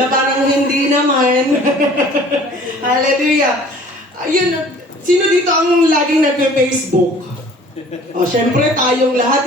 Wala, parang hindi naman. Hallelujah. Ayun, sino dito ang laging nagpe-Facebook? O, syempre tayong lahat,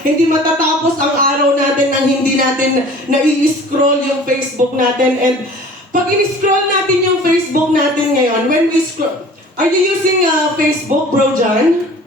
hindi matatapos ang araw natin nang hindi natin nai-scroll yung Facebook natin. And pag in-scroll natin yung Facebook natin ngayon, when we scroll, are you using Facebook, Bro John?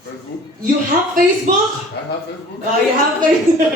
Facebook? You have Facebook? I have Facebook. You have Facebook.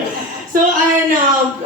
So, and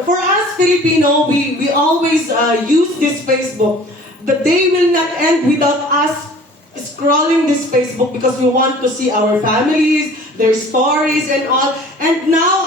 for us Filipino, we always use this Facebook. The day will not end without us scrolling this Facebook because we want to see our families, their stories and all. And now,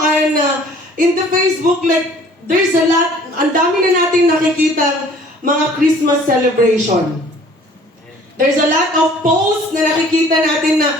in the Facebook, like, there's a lot, ang dami na natin nakikita mga Christmas celebration. There's a lot of posts na nakikita natin na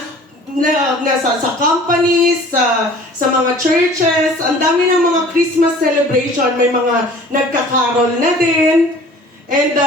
sa companies, sa mga churches, ang dami ng mga Christmas celebration, may mga nagkakarol na din. And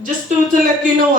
just to let you know,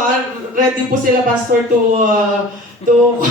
ready po sila, Pastor, to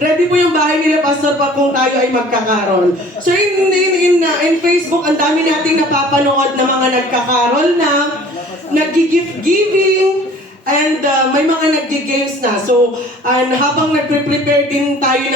ready po yung bahay nila, Pastor, pa kung tayo ay magkakarol. So in Facebook, ang dami nating napapanood na mga nagkakarol na, nag-gift giving, and may mga nag-games na. So, habang nagpre-prepare din tayo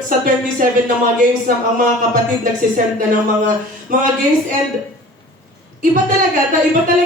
sa 27 ng mga games, ang mga kapatid nagsisend na ng mga games. And iba talaga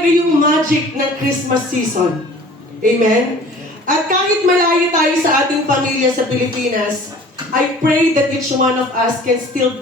yung magic ng Christmas season. Amen? At kahit malayo tayo sa ating pamilya sa Pilipinas, I pray that each one of us can still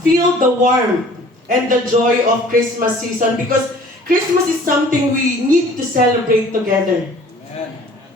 feel the warmth and the joy of Christmas season, because Christmas is something we need to celebrate together.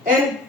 And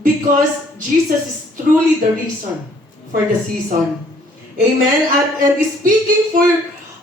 because Jesus is truly the reason for the season. Amen? And speaking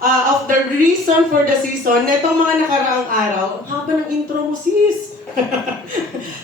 of the reason for the season, netong mga nakaraang araw, ang haba ng intro mo, sis.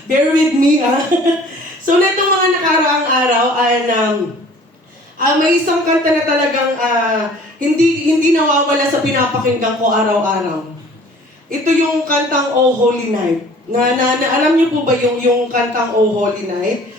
Bear with me, So, netong mga nakaraang araw, may isang kanta na talagang hindi nawawala sa pinapakinggan ko araw-araw. Ito yung kantang Oh Holy Night. Alam niyo po ba yung kantang Oh Holy Night?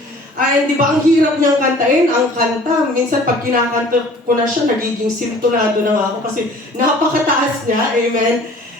Di ba ang hirap niyang kantain? Ang kanta, minsan pag kinakanta ko na siya, nagiging sintonado na nga ako kasi napakataas niya. Amen?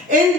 And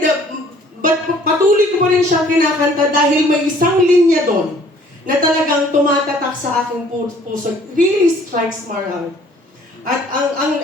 but patuloy ko pa rin siya kinakanta dahil may isang linya doon na talagang tumatatak sa aking puso. Really strikes my heart. At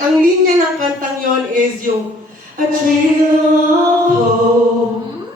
ang linya ng kantang yon is yung A Thrill of Hope,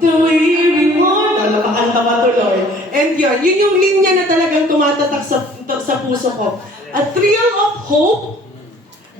the weary one. Napakanta pa tuloy. And yun yung linya na talagang tumatatak sa puso ko. A thrill of hope,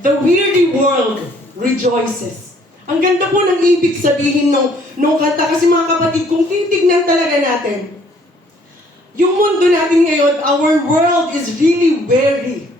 the weary world rejoices. Ang ganda po ng ibig sabihin nung kanta. Kasi mga kapatid, kung titignan talaga natin, yung mundo natin ngayon, our world is really weary.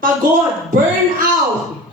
Pagod, burn out,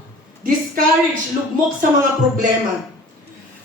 discouraged, lugmok sa mga problema.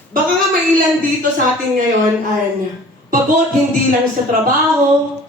Baka nga may ilan dito sa atin ngayon ay pagod hindi lang sa trabaho,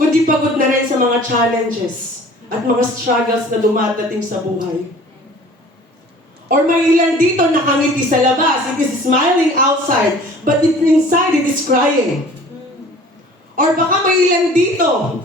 kundi pagod na rin sa mga challenges at mga struggles na dumadating sa buhay. Or may ilan dito nakangiti sa labas, it is smiling outside, but inside it is crying. Or baka may ilan dito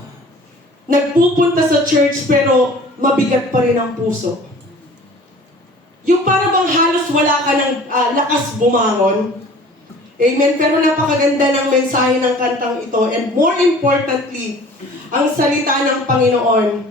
nagpupunta sa church pero mabigat pa rin ang puso. Yung para bang halos wala ka ng lakas bumangon. Amen? Pero napakaganda ng mensahe ng kantang ito. And more importantly, ang salita ng Panginoon,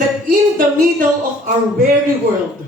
that in the middle of our weary world,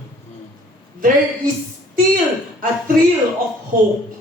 there is still a thrill of hope.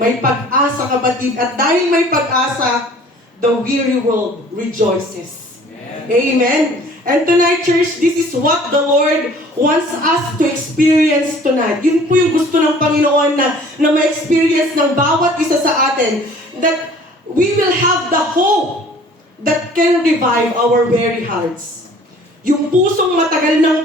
May pag-asa, kapatid. At dahil may pag-asa, the weary world rejoices. Amen? And tonight, church, this is what the Lord wants us to experience tonight. Yun po yung gusto ng Panginoon na ma-experience ng bawat isa sa atin. That we will have the hope that can revive our weary hearts. Yung pusong matagal ng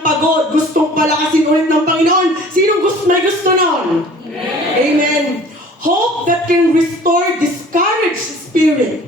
pagod, gustong palakasin ulit ng Panginoon. Sinong may gusto nun? Amen. Hope that can restore discouraged spirit.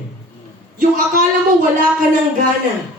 Yung akala mo wala ka ng gana,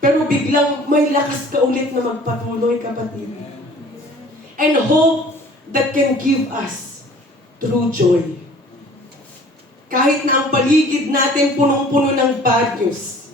pero biglang may lakas ka ulit na magpatuloy, kapatid. And hope that can give us true joy. Kahit na ang paligid natin punong-puno ng bad news,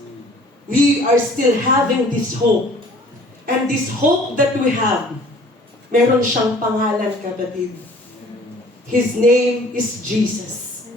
we are still having this hope. And this hope that we have, meron siyang pangalan, kapatid. His name is Jesus.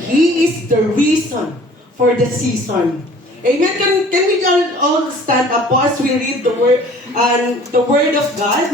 He is the reason for the season. Amen. Can we all stand up po as we read the word of God?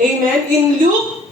Amen. In Luke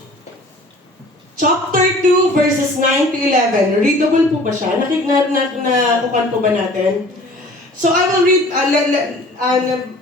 chapter 2 verses 9 to 11. Readable po ba siya? Nakukan po ba natin? So I will read,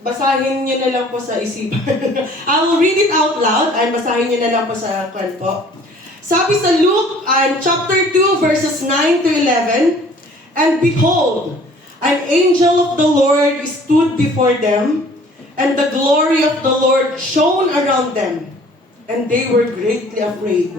basahin niyo na lang po sa isipan. I will read it out loud, basahin niyo na lang po sa kwan po. Sabi sa Luke, chapter 2, verses 9 to 11, and behold, an angel of the Lord stood before them, and the glory of the Lord shone around them, and they were greatly afraid.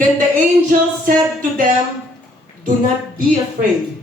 Then the angel said to them, "Do not be afraid.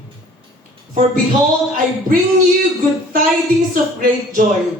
For behold, I bring you good tidings of great joy,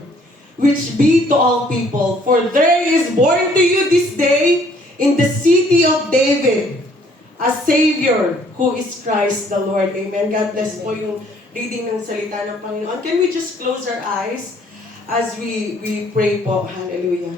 which be to all people. For there is born to you this day in the city of David a Savior, who is Christ the Lord." Amen. God bless po yung reading ng salita ng Panginoon. Can we just close our eyes as we pray po? Hallelujah.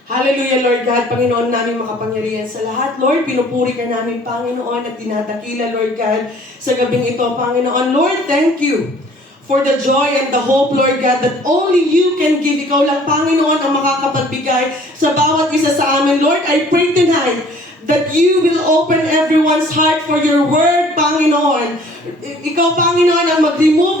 Hallelujah, Lord God, Panginoon namin makapangyarihan sa lahat. Lord, pinupuri ka namin, Panginoon, at dinadakila, Lord God, sa gabing ito, Panginoon. Lord, thank you for the joy and the hope, Lord God, that only you can give. Ikaw lang, Panginoon, ang makakapagbigay sa bawat isa sa amin. Lord, I pray tonight that you will open everyone's heart for your word, Panginoon. Ikaw, Panginoon, ang mag-remove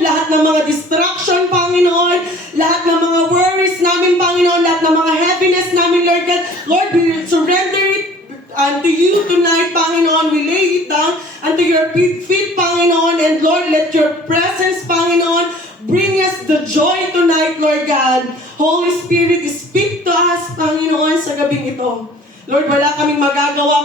lahat ng mga distraction, Panginoon, lahat ng mga worries namin, Panginoon, lahat ng mga heaviness namin, Lord God. Lord, we surrender it unto you tonight, Panginoon. We lay it down unto your feet, Panginoon, and Lord, let your presence, Panginoon, bring us the joy tonight, Lord God. Holy Spirit, speak to us, Panginoon, sa gabing ito. Lord, wala kaming magagawa,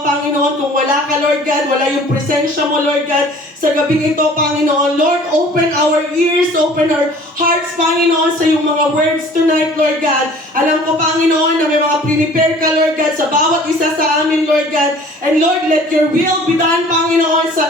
Panginoon, kung wala ka, Lord God, wala yung presensya mo, Lord God, sa gabing ito, Panginoon. Lord, open our ears, open our hearts, Panginoon, sa iyong mga words tonight, Lord God. Alam ko, Panginoon, na may mga prepare ka, Lord God, sa bawat isa sa amin, Lord God. And Lord, let your will be done, Panginoon, sa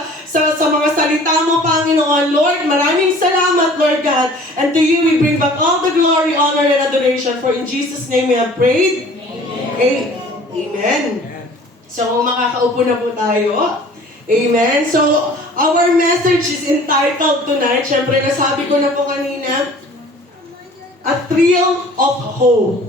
mga salita mo, Panginoon. Lord, maraming salamat, Lord God. And to you, we bring back all the glory, honor, and adoration. For in Jesus' name we have prayed. Amen. Amen. So, makakaupo na po tayo. Amen. So, our message is entitled tonight, syempre nasabi ko na po kanina, A Thrill of Hope.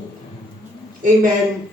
Amen.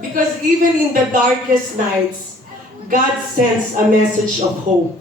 Because even in the darkest nights, God sends a message of hope.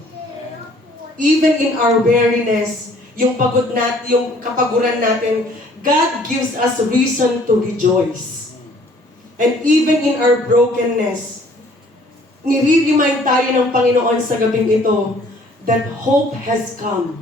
Even in our weariness, yung pagod natin, yung kapaguran natin, God gives us reason to rejoice. And even in our brokenness, nire-remind tayo ng Panginoon sa gabing ito that hope has come.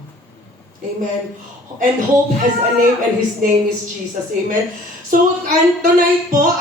Amen. And hope has a name, and His name is Jesus. Amen. So, tonight po,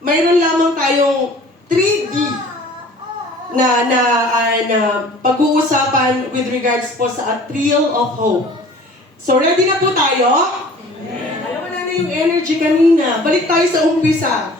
mayroon lamang tayong 3D na pag-uusapan with regards po sa A Thrill of Hope. So, ready na po tayo? Alam mo na yung energy kanina. Balik tayo sa umpisa.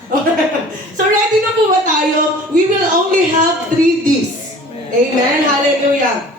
So ready na po ba tayo? We will only have 3 Ds. Amen. Hallelujah.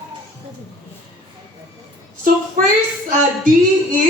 So first D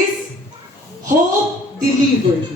is hope delivered.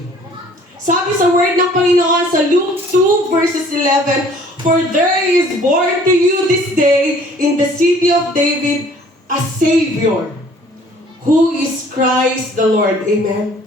Sabi sa word ng Panginoon sa Luke 2 verses 11, "For there is born to you this day in the city of David a Savior, who is Christ the Lord." Amen.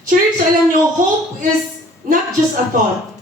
Church, alam nyo, hope is not just a thought.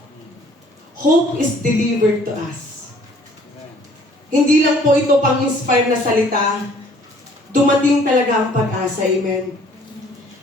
Hope is delivered to us. Hindi lang po ito pang-inspire na salita. Dumating talaga ang pag-asa. Amen.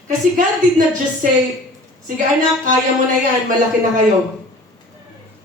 Kasi God did not just say, "Sige anak, kaya mo na yan, malaki na kayo."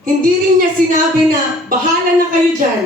Hindi rin niya sinabi na, "Bahala na kayo dyan."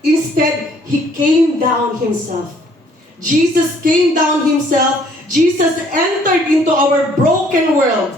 Instead, He came down Himself. Jesus came down Himself. Jesus entered into our broken world.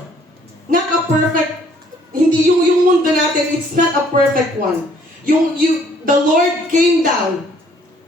Not a perfect, hindi yung mundo natin, it's not a perfect one. The Lord came down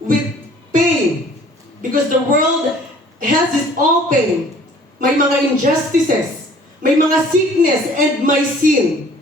with pain because the world has its all pain. May mga injustices, may mga sickness, and may sin.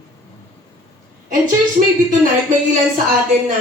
And church, maybe tonight, may ilan sa atin na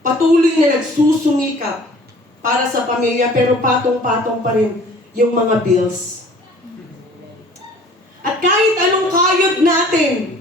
patuloy na nagsusumikap para sa pamilya, pero patong-patong pa rin yung mga bills. At kahit anong kayod natin,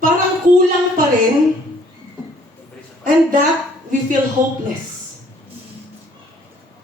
parang kulang pa rin. And that, we feel hopeless.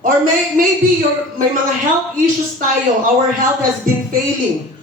Or maybe may mga health issues tayo. Our health has been failing.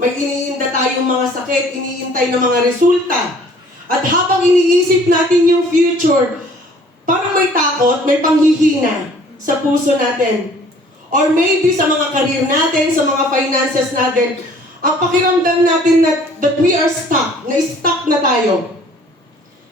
May iniinda tayong mga sakit, iniintay ng mga resulta. At habang iniisip natin yung future, parang may takot, may panghihina sa puso natin. Or maybe sa mga career natin, sa mga finances natin, ang pakiramdam natin that we are stuck, na-stuck na tayo.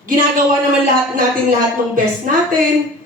Ginagawa naman lahat ng best natin.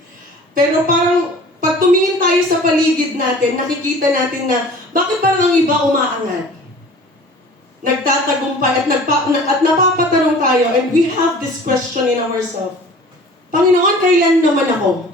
Pero parang pag tumingin tayo sa paligid natin, nakikita natin na bakit parang ang iba umaangat? Nagtatagumpay at napapatanong tayo, and we have this question in ourselves. Panginoon, kailan naman ako?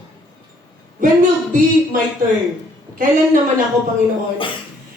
When will be my turn? Kailan naman ako, Panginoon?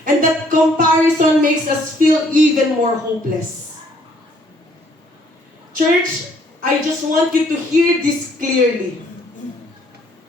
And that comparison makes us feel even more hopeless. Church, I just want you to hear this clearly.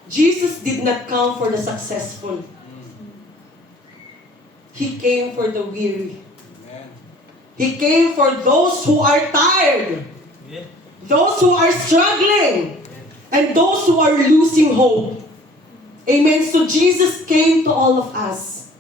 Jesus did not come for the successful. He came for the weary. He came for those who are tired, those who are struggling, and those who are losing hope. Amen. So Jesus came to all of us.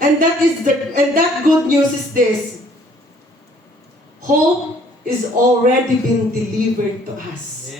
And that good news is this. Hope is already been delivered to us.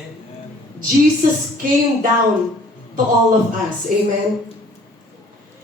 Jesus came down to all of us. Amen.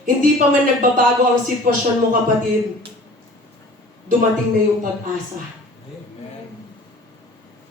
Hindi pa man nagbabago ang sitwasyon mo, kapatid. Dumating na yung pag-asa.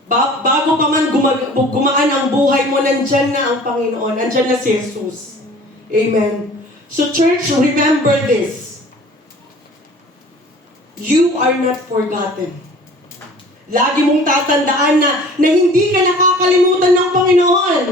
Bago pa man gumaan ang buhay mo, nandyan na ang Panginoon. Nandyan na si Jesus. Amen. So church, remember this. You are not forgotten. Lagi mong tatandaan na hindi ka nakakalimutan ng Panginoon.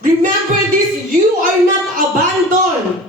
Remember this, you are not abandoned.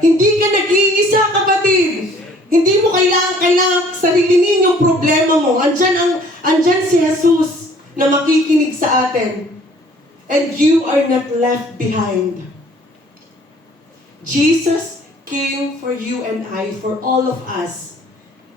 Hindi ka nag-iisa, kapatid. Hindi mo kailangan sarilinin yung problema mo. Andyan si Jesus na makikinig sa atin. And you are not left behind. Jesus came for you and I, for all of us.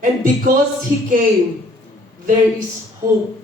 And because He came, there is hope.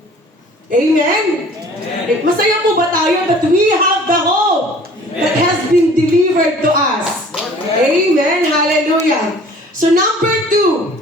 Amen? Amen. Masaya po ba tayo that we have the hope that has been delivered to us? Amen. Hallelujah. So number 2,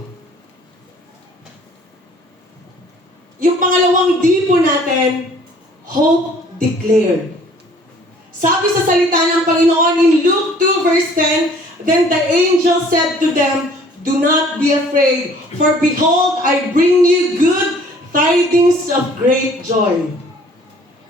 yung pangalawang D po natin, hope declared. Sabi sa salita ng Panginoon in Luke 2 verse 10, then the angel said to them, do not be afraid, for behold, I bring you good tidings of great joy,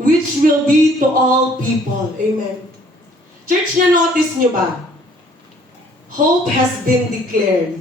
which will be to all people. Amen. Church, na-notice nyo ba? Hope has been declared.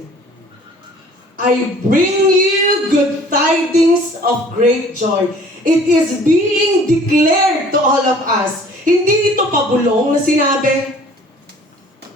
I bring you good tidings of great joy. It is being declared to all of us. Hindi ito pabulong na sinabi.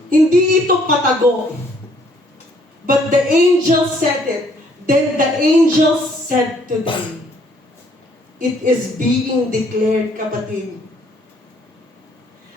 Hindi ito patago. But the angel said it. Then the angel said to them, it is being declared, kapatid.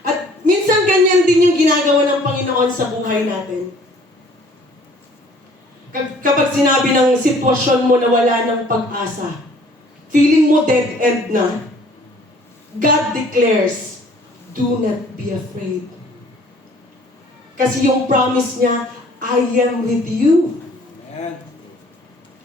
At minsan ganyan din yung ginagawa ng Panginoon sa buhay natin. Kapag sinabi ng sitwasyon mo na wala ng pag-asa, feeling mo dead end na, God declares, do not be afraid. Kasi yung promise niya, I am with you. Amen.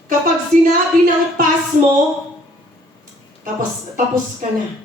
Kapag sinabi ng pass mo, tapos ka na.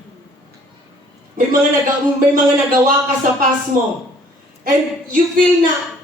May mga nagawa ka sa past mo. And you feel na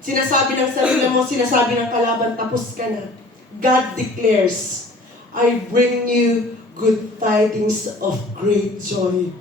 sinasabi ng sarili mo, sinasabi ng kalaban, tapos ka na. God declares, I bring you good tidings of great joy.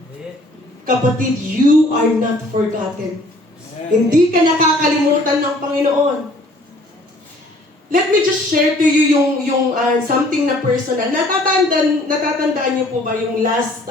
Kapatid, you are not forgotten. Hindi ka nakakalimutan ng Panginoon. Let me just share to you yung something na personal. Natatandaan niyo po ba yung last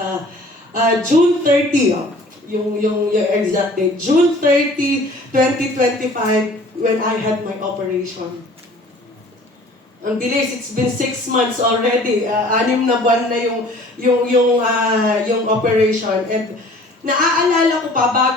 June 30, yung exact date. June 30, 2025, when I had my operation. Ang bilis, it's been 6 months already. 6 na buwan na yung operation. And naaalala ko pa,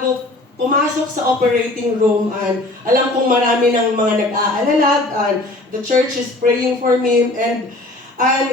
pumasok sa operating room, and alam kong marami ng mga nag-aalala, and the church is praying for me, and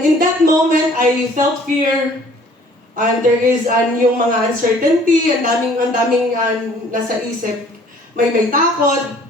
in that moment, I felt fear, and there is yung mga uncertainty, ang daming nasa isip, may takot,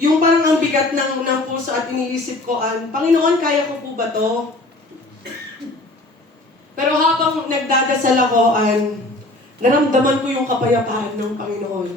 yung parang ang bigat ng puso at iniisip ko, Panginoon, kaya ko po ba to? Pero habang nagdadasal ako, naramdaman ko yung kapayapaan ng Panginoon.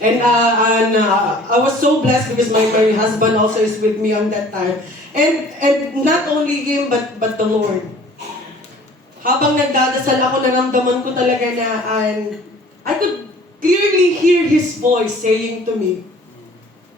And I was so blessed because my husband also is with me on that time. And not only him, but the Lord. Habang nagdadasal ako, naramdaman ko talaga na I could clearly hear His voice saying to me,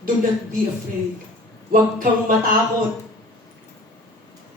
"Do not be afraid. Huwag kang matakot."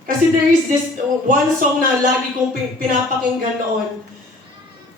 Kasi there is this one song na lagi kong pinapakinggan noon.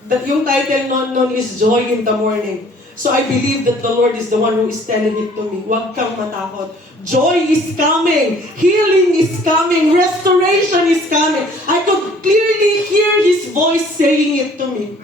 That yung title noon is Joy in the Morning. So I believe that the Lord is the one who is telling it to me. Huwag kang matakot. Joy is coming. Healing is coming. Restoration is coming. I could clearly hear His voice saying it to me.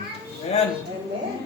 Amen.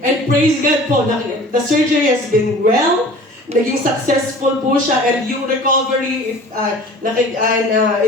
And praise God po, the surgery has been well. Naging successful po siya, and yung recovery, it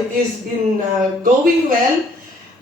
is been going well.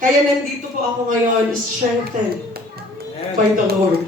Kaya nandito po ako ngayon, strengthened by the Lord.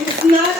It's not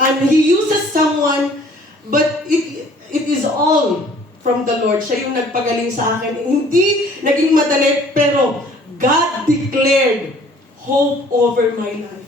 and He uses someone, but it is all from the Lord. Siya yung nagpagaling sa akin. Hindi naging madali, pero God declared hope over my life.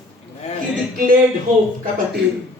He declared hope, kapatid.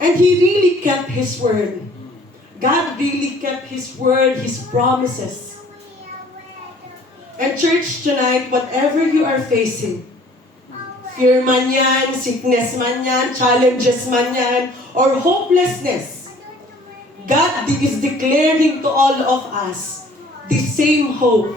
And He really kept His word. God really kept His word, His promises. And church, tonight, whatever you are facing, fear man yan, sickness man yan, challenges man yan, or hopelessness, God is declaring to all of us the same hope.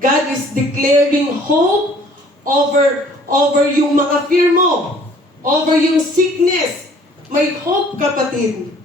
God is declaring hope over yung mga fear mo, over yung sickness. May hope, kapatid.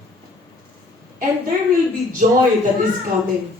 And there will be joy that is coming.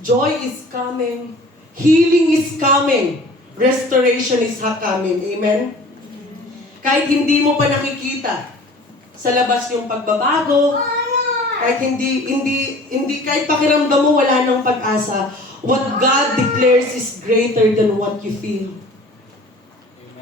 Joy is coming. Healing is coming. Restoration is coming. Amen? Kahit hindi mo pa nakikita sa labas yung pagbabago, kahit kahit pakiramdam mo wala nang pag-asa, what God declares is greater than what you feel.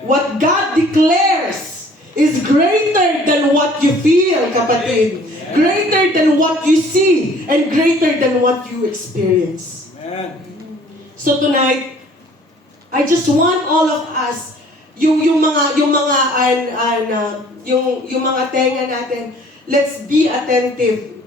What God declares is greater than what you feel, kapatid. Greater than what you see, and greater than what you experience. Amen. So tonight, I just want all of us, yung mga tenga natin, let's be attentive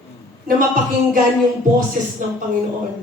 na mapakinggan yung boses ng Panginoon.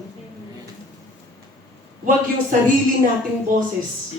Huwag yung sarili nating boses.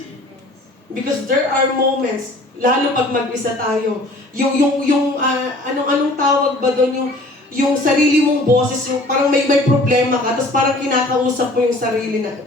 Because there are moments, lalo pag mag-isa tayo, anong tawag ba doon, yung sarili mong boses, yung parang may problema ka, tapos parang kinakausap mo yung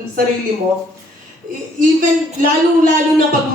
sarili mo. Even, lalo na pag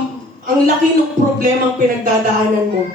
ang laki ng problema ang pinagdadaanan mo.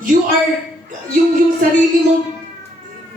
You sarili mo,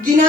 you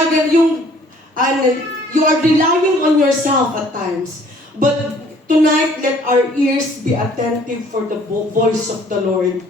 are relying on yourself at times. But tonight, let our ears be attentive for the voice of the Lord.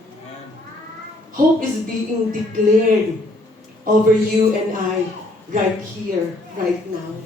Hope is being declared over you and I right here, right now.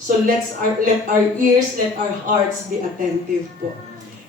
So let our ears, let our hearts be attentive po.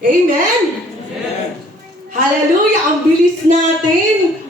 Amen? Amen. Hallelujah! Ang bilis natin.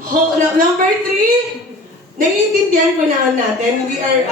Number 3, naiintindihan ko na natin. We are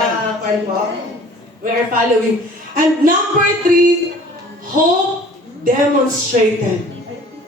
following. And number 3, hope demonstrated.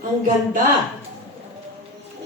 Ang ganda.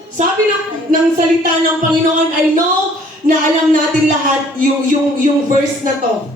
Sabi ng salita ng Panginoon, I know na alam natin lahat yung verse na to.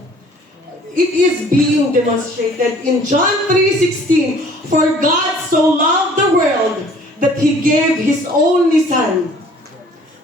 It is being demonstrated in John 3:16. For God so loved the world that He gave His only Son,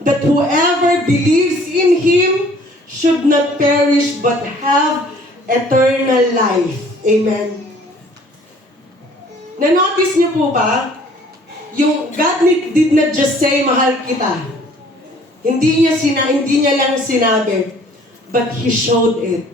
that whoever believes in Him should not perish but have eternal life. Amen. Na-notice niyo po ba? Yung God did not just say, mahal kita. Hindi niya lang sinabi, but He showed it.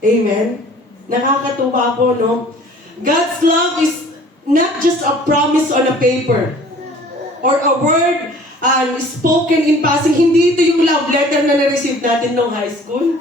Amen? Nakakatuwa po, no? God's love is not just a promise on a paper or a word spoken in passing. Hindi ito yung love letter na na-receive natin nung high school.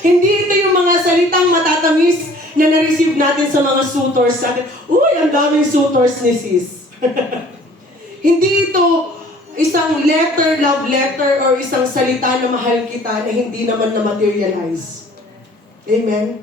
Hindi ito yung mga salitang matatamis na na-receive natin sa mga suitors natin. Uy, ang daming suitors ni sis. Hindi ito isang letter, love letter, or isang salita na mahal kita na hindi naman na-materialize. Amen?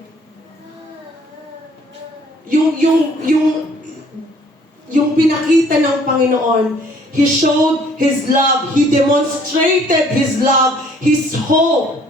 Yung pinakita ng Panginoon, He showed His love. He demonstrated His love, His hope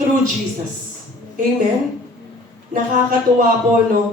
through Jesus. Amen? Nakakatuwa po, no?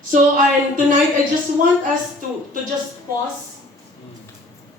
So, tonight, I just want us to just pause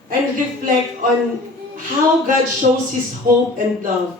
and reflect on how God shows His hope and love.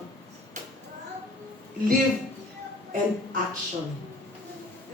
Live and action.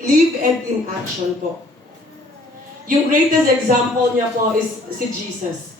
Live and in action po. Yung greatest example niya po is si Jesus.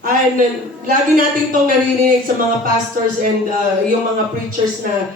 And lagi natin itong naririnig sa mga pastors and yung mga preachers na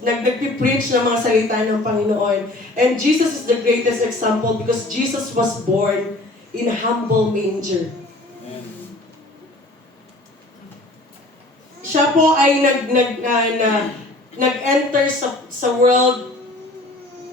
nagpipreach ng mga salita ng Panginoon. And Jesus is the greatest example because Jesus was born in a humble manger. Siya po ay nag-enter sa world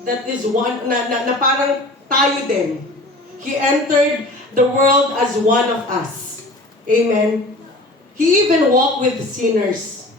that is one, na parang tayo din. He entered the world as one of us. Amen? He even walked with sinners.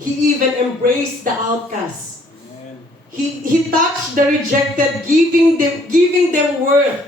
He even embraced the outcasts. He touched the rejected, giving them worth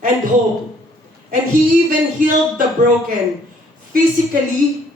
and hope. And He even healed the broken. Physically,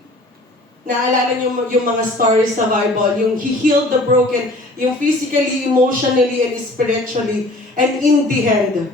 naalala niyo yung mga stories sa Bible, yung He healed the broken, yung physically, emotionally, and spiritually. And in the end,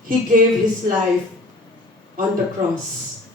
He gave His life on the cross.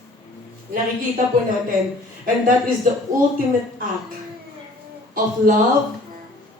Nakikita po natin. And that is the ultimate act of love,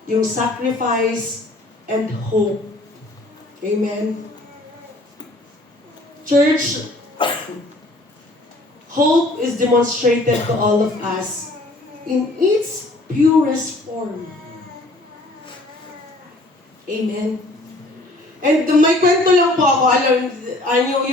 yung sacrifice, and hope. Amen? Church, hope is demonstrated to all of us in its purest form. Amen? And may kwento lang po ako,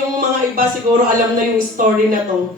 yung mga iba siguro alam na yung story na to.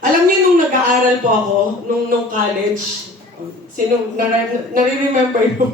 Alam niyo nung nag-aaral po ako, nung college, nare-remember nyo?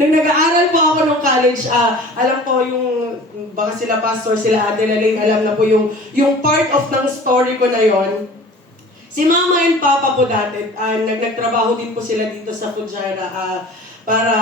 Nung nag-aaral po ako nung college, alam ko yung, baka sila pastor, sila Ate Laling, alam na po yung part of ng story ko na yon. Si Mama and Papa po dati, nagtrabaho din po sila dito sa Fujairah para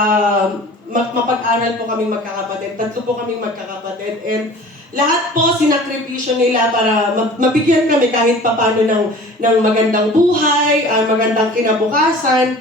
mapag-aral po kaming magkakapatid. 3 po kaming magkakapatid. And lahat po sinakripisyo nila para mabigyan kami kahit papano ng magandang buhay, magandang kinabukasan.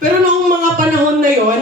Pero noong mga panahon na yon,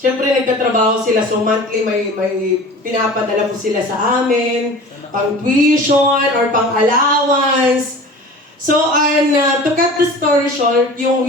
siyempre nagtatrabaho sila, so monthly may pinapadala po sila sa amin, pang tuition or pang allowance. So, to cut the story short, yung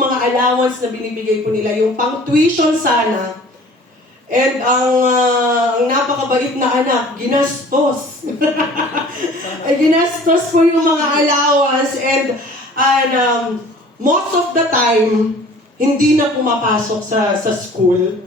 mga allowance na binibigay po nila, yung pang tuition sana, and ang napakabait na anak, ginastos. Ginastos po yung mga allowance and most of the time, hindi na pumapasok sa school.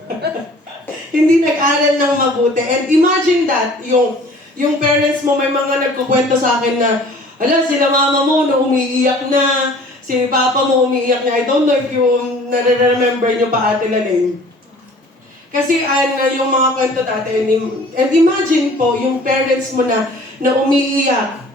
Hindi nag-aral ng mabuti. And imagine that, yung parents mo, may mga nagkukwento sa akin na, sila mama mo na umiiyak na, si papa mo umiiyak na. I don't know if you nare-remember nyo pa Ate Laling. Kasi yung mga kwento dati, and imagine po, yung parents mo na umiiyak,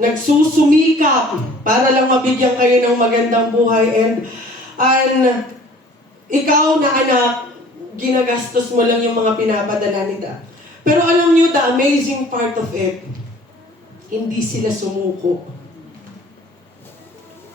nagsusumikap para lang mabigyan kayo ng magandang buhay, and ikaw na anak, ginagastos mo lang yung mga pinapadala nila. Pero alam nyo, the amazing part of it, hindi sila sumuko.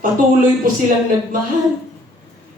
Patuloy po silang nagmahal.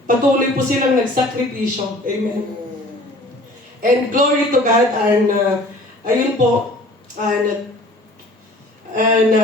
Patuloy po silang nagsakripisyo. Amen. And glory to God, and ayun po,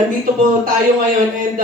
dito po tayo ngayon, and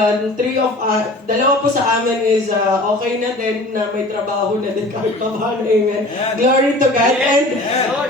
dalawa po sa amin is okay na din, na may trabaho na din kahit pa paano. Amen. Glory to God. And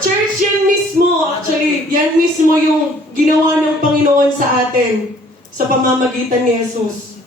church, yan mismo, actually, yan mismo yung ginawa ng Panginoon sa atin. sa pamamagitan ni Jesus.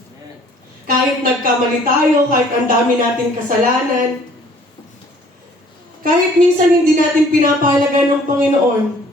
Kahit nagkamali tayo, kahit ang dami nating kasalanan, kahit minsan hindi natin pinapahalaga ng Panginoon,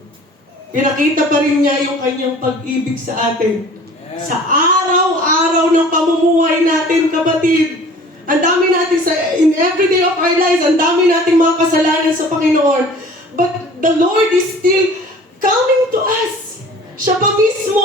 pinakita pa rin niya yung kanyang pag-ibig sa atin. Sa araw-araw ng pamumuhay natin, kapatid. Ang dami natin in every day of our lives, ang dami nating mga kasalanan sa Panginoon. But the Lord is still coming to us. Siya pa mismo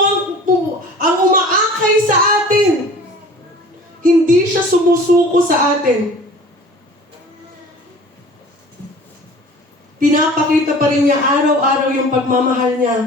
ang umaakay sa atin. Hindi siya sumusuko sa atin. Pinapakita pa rin niya araw-araw yung pagmamahal niya.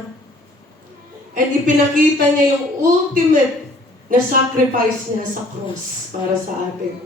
And ipinakita niya yung ultimate na sacrifice niya sa cross para sa atin.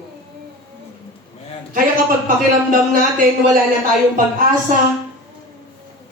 Kaya kapag pakiramdam natin, wala na tayong pag-asa.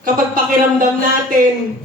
Kapag pakiramdam natin,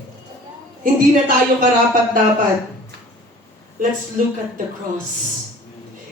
hindi na tayo karapat-dapat. Let's look at the cross.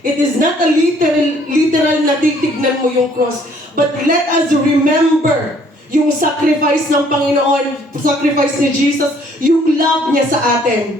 It is not a literal na titignan mo yung cross. But let us remember yung sacrifice ng Panginoon, sacrifice ni Jesus, yung love niya sa atin.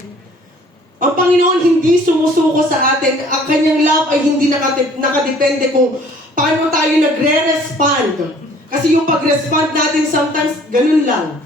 Ang Panginoon hindi sumusuko sa atin. Ang kanyang love ay hindi nakadepende kung paano tayo nagre-respond. Kasi yung pag-respond natin sometimes, ganun lang.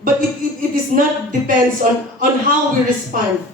But it is not depends on how we respond.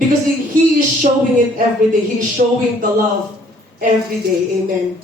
Because He is showing it every day. He is showing the love every day. Amen.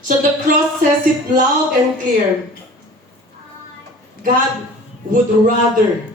So the cross says it loud and clear. God would rather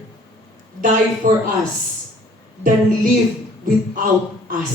die for us than live without us.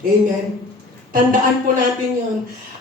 Amen. Tandaan po natin yun.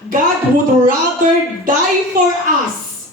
God would rather die for us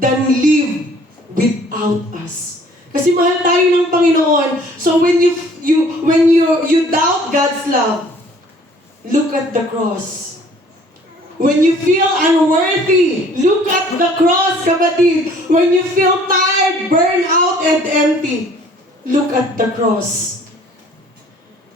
than live without us. Kasi mahal tayo ng Panginoon. So when you doubt God's love, look at the cross. When you feel unworthy, look at the cross, kapatid. When you feel tired, burned out, and empty, look at the cross.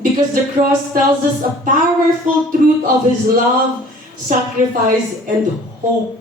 Because the cross tells us a powerful truth of His love, sacrifice, and hope.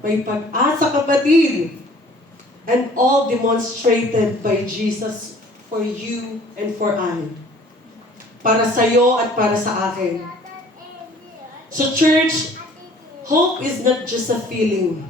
May pag-asa, kapatid. And all demonstrated by Jesus for you and for I. Para sa'yo at para sa akin. So church, hope is not just a feeling.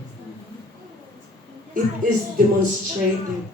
It is demonstrated.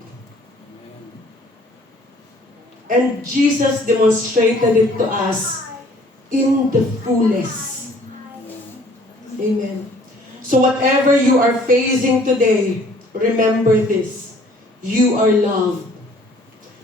And Jesus demonstrated it to us in the fullest. Amen. So whatever you are facing today, remember this. You are loved.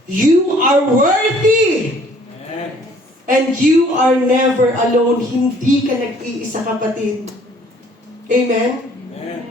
You are worthy. And you are never alone. Hindi ka nag-iisa, kapatid. Amen? Amen.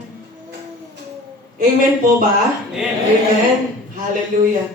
Amen po ba? Amen. Hallelujah.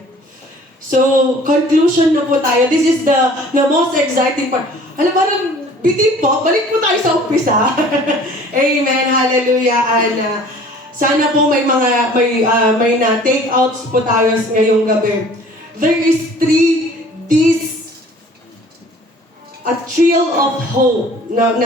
So, conclusion na po tayo. This is the most exciting part. Alam, parang bitin po. Balik po tayo sa umpisa. Amen. Hallelujah. And sana po may na-take outs po tayo ngayong gabi. There is a thrill of hope na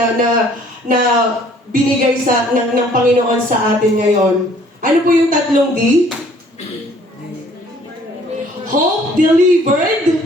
binigay ng Panginoon sa atin ngayon. Ano po yung tatlong D? Hope delivered,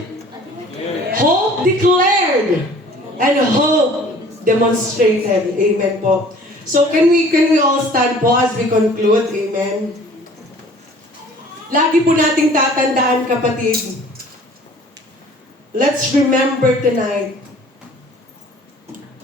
hope declared, and hope demonstrated. Amen po. So can we all stand po as we conclude? Amen. Lagi po nating tatandaan, kapatid. Let's remember tonight.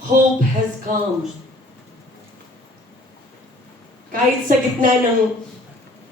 Hope has come. Kahit sa gitna ng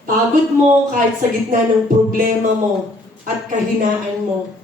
pagod mo, kahit sa gitna ng problema mo at kahinaan mo,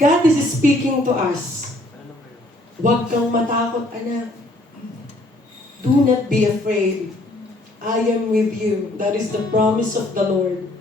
God is speaking to us. Huwag kang matakot, anak. Do not be afraid. I am with you. That is the promise of the Lord.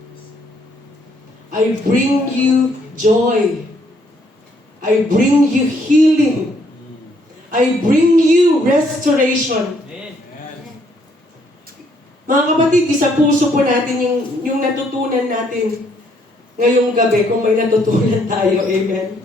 I bring you joy. I bring you healing. I bring you restoration. Mga kapatid, isa puso po natin yung natutunan natin ngayong gabi, kung may natutunan tayo. Amen.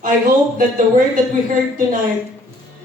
I hope that the word that we heard tonight,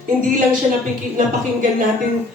hindi lang siya napakinggan natin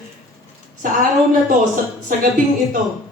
sa araw na to, sa gabing ito.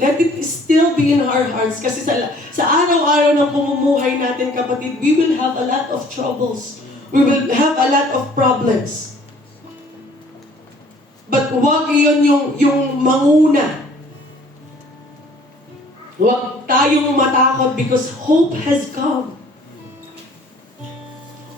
Let it still be in our hearts. Kasi sa araw-araw ng pumumuhay natin, kapatid, we will have a lot of troubles. We will have a lot of problems. But huwag iyon yung manguna. Huwag tayong matakot because hope has come.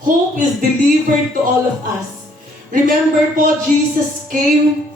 Hope is delivered to all of us. Remember po, Jesus came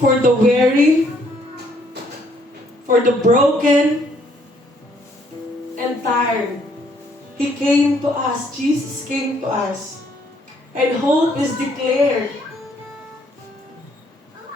for the weary, for the broken, and tired. He came to us. Jesus came to us. And hope is declared.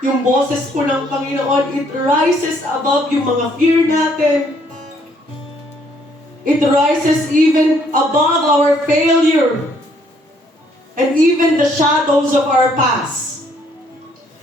Yung boses po ng Panginoon, it rises above yung mga fear natin. It rises even above our failure. And even the shadows of our past.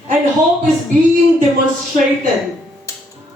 And hope is being demonstrated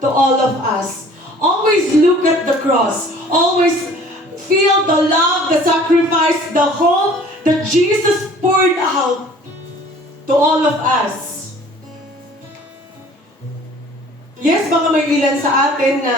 to all of us. Always look at the cross. Always feel the love, the sacrifice, the hope that Jesus poured out to all of us. Yes, baka may ilan sa atin na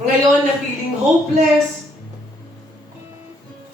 ngayon na feeling hopeless,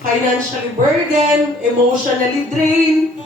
financially burdened, emotionally drained,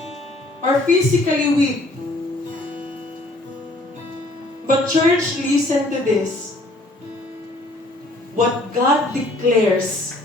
or physically weak. But church, listen to this. What God declares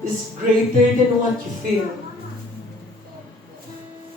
is greater than what you feel.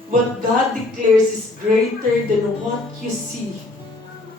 What God declares is greater than what you see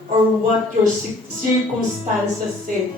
or what your circumstances say.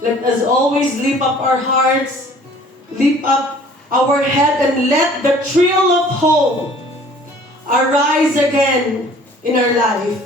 Let us always lift up our hearts, lift up our head, and let the thrill of hope arise again in our life.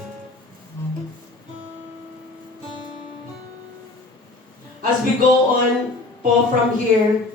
As we go on po from here,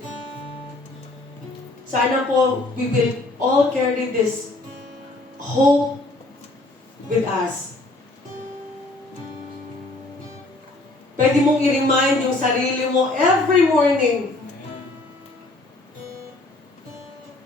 sana po we will all carry this hope with us. Pwede mong i-remind yung sarili mo every morning.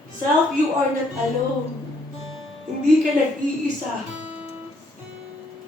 Self, you are not alone. Hindi ka nag-iisa.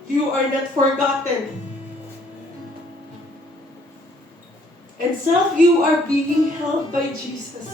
You are not forgotten. And self, you are being held by Jesus.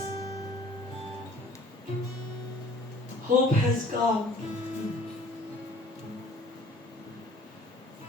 Hope has come.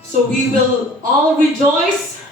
So we will all rejoice.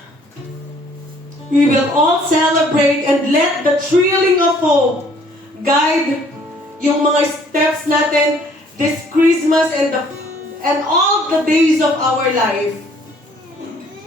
We will all celebrate and let the thrilling of hope guide yung mga steps natin this Christmas and all the days of our life.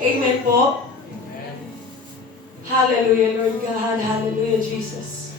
Amen po. Hallelujah, Lord God. Hallelujah, Jesus.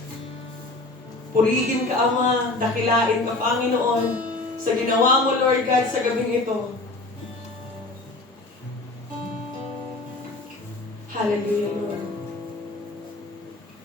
Purihin ka, Ama. Dakilain ka, Panginoon, sa ginawa mo, Lord God, sa gabing ito. Hallelujah, Lord.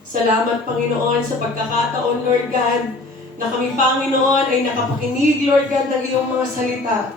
Salamat, Panginoon, sa pagkakataon, Lord God, na kami, Panginoon, ay nakapakinig, Lord God, ng iyong mga salita.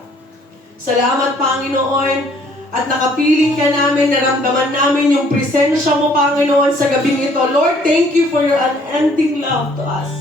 Salamat, Panginoon, at nakapiling ka namin, naramdaman namin yung presensya mo, Panginoon, sa gabing ito. Lord, thank you for your unending love to us.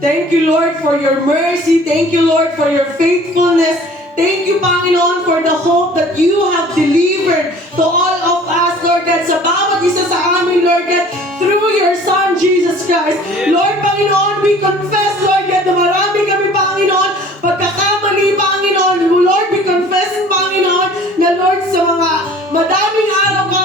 Thank you, Lord, for your mercy. Thank you, Lord, for your faithfulness. Thank you, Panginoon, for the hope that you have delivered to all of us, Lord God, sa bawat isa sa amin, Lord God, through your Son, Jesus Christ. Lord, Panginoon, we confess, Lord God, na marami kami, Panginoon, pagkakamali, Panginoon. Lord, we confess, Panginoon, na Lord, sa mga madaming araw ka,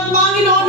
Panginoon,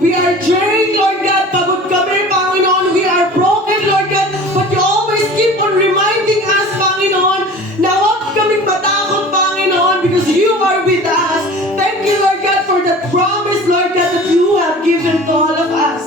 we are drained, Lord God, pagod kami, Panginoon, we are broken, Lord God, but you always keep on reminding us, Panginoon, na huwag kaming matakot, Panginoon, because you are with us. Thank you, Lord God, for the promise, Lord God, that you have given to all of us.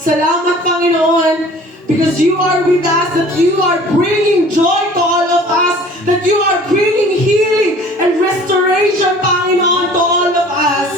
Salamat, Panginoon, because you are with us, that you are bringing joy to all of us, that you are bringing healing and restoration, Panginoon, to all of us.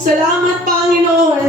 Salamat, Panginoon.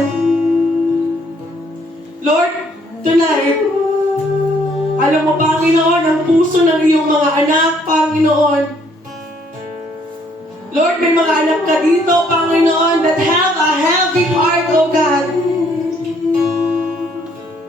Lord, tonight, alam mo, Panginoon, ang puso ng iyong mga anak, Panginoon. Lord, may mga anak ka dito, Panginoon, that have a heavy heart, oh God.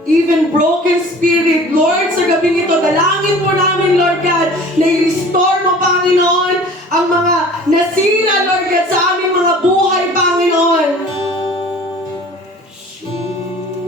Even broken spirit, Lord, sa gabing ito, dalangin po namin, Lord God, na i-restore mo, Panginoon, ang mga nasira, Lord God, sa aming mga buhay, Panginoon.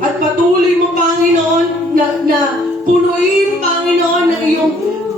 At patuloy mo, Panginoon, na punuin, Panginoon, ng iyong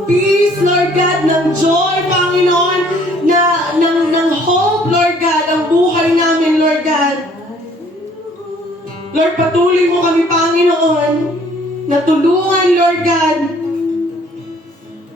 peace, Lord God, ng joy, Panginoon, ng hope, Lord God, ang buhay namin, Lord God. Lord, patuloy mo kami, Panginoon, na tulungan, Lord God.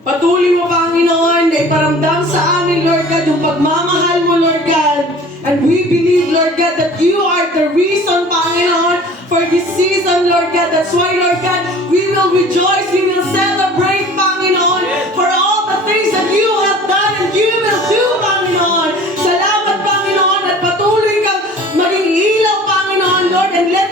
Patuloy mo, Panginoon, na iparamdam sa amin, Lord God, yung pagmamahal mo, Lord God. And we believe, Lord God, that you are the reason, Panginoon, for this season, Lord God. That's why, Lord God, we will rejoice, we will celebrate, Panginoon, for all the things that you have done and you will do, Panginoon. Salamat, Panginoon, at patuloy kang maging ilaw, Panginoon, Lord, and let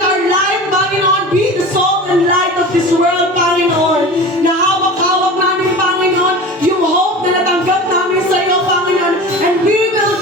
our life, Panginoon, be the salt and light of this world, Panginoon. Na hawak-hawak namin, Panginoon, yung hope na natanggap namin sa iyo, Panginoon, and we will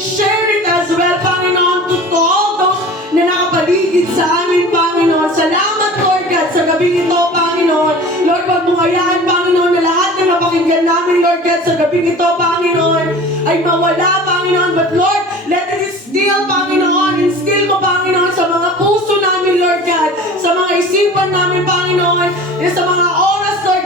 share it as well, Panginoon, to all those na nakapaligid sa amin, Panginoon. Salamat, Lord God, sa gabing ito, Panginoon. Lord, wag mong hayaan, Panginoon, na lahat na napakinggan namin, Lord God, sa gabing ito, Panginoon, ay mawala, Panginoon. But Lord, let it instill, Panginoon, instill mo, Panginoon, sa mga puso namin, Lord God, sa mga isipan namin, Panginoon, at sa mga oras, Lord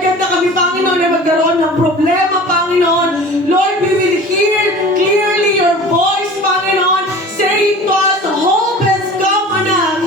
God, na kami, Panginoon, ay magkaroon ng problema, Panginoon. Lord, we will hear clearly your voice, Panginoon, saying to us, hope has come, anak.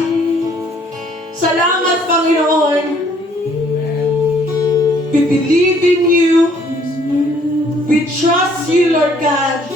Salamat, Panginoon. We believe in you. We trust you, Lord God.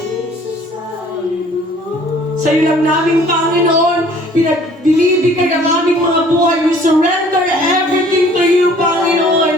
Sa iyo lang namin, Panginoon, pinagbibigay ang aming mga buhay. We surrender everything to you, Panginoon.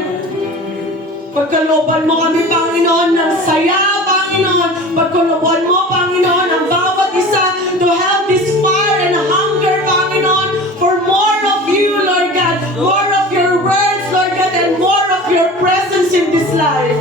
Pagkalooban mo kami, Panginoon, ng saya, Panginoon. Pagkalooban mo, Panginoon, ang bawat isa to have this fire and hunger, Panginoon, for more of you, Lord God. More of your words, Lord God, and more of your presence in this life.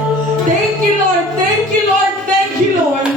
Thank you, Lord. Thank you, Lord. Thank you, Lord.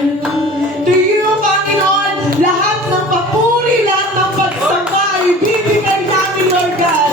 To you, Panginoon, lahat ng papuri, lahat ng pagsamba, ibibigay namin, Lord God.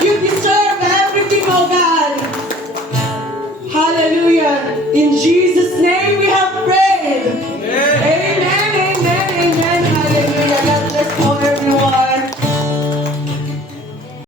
You deserve everything, oh God. Hallelujah. In Jesus'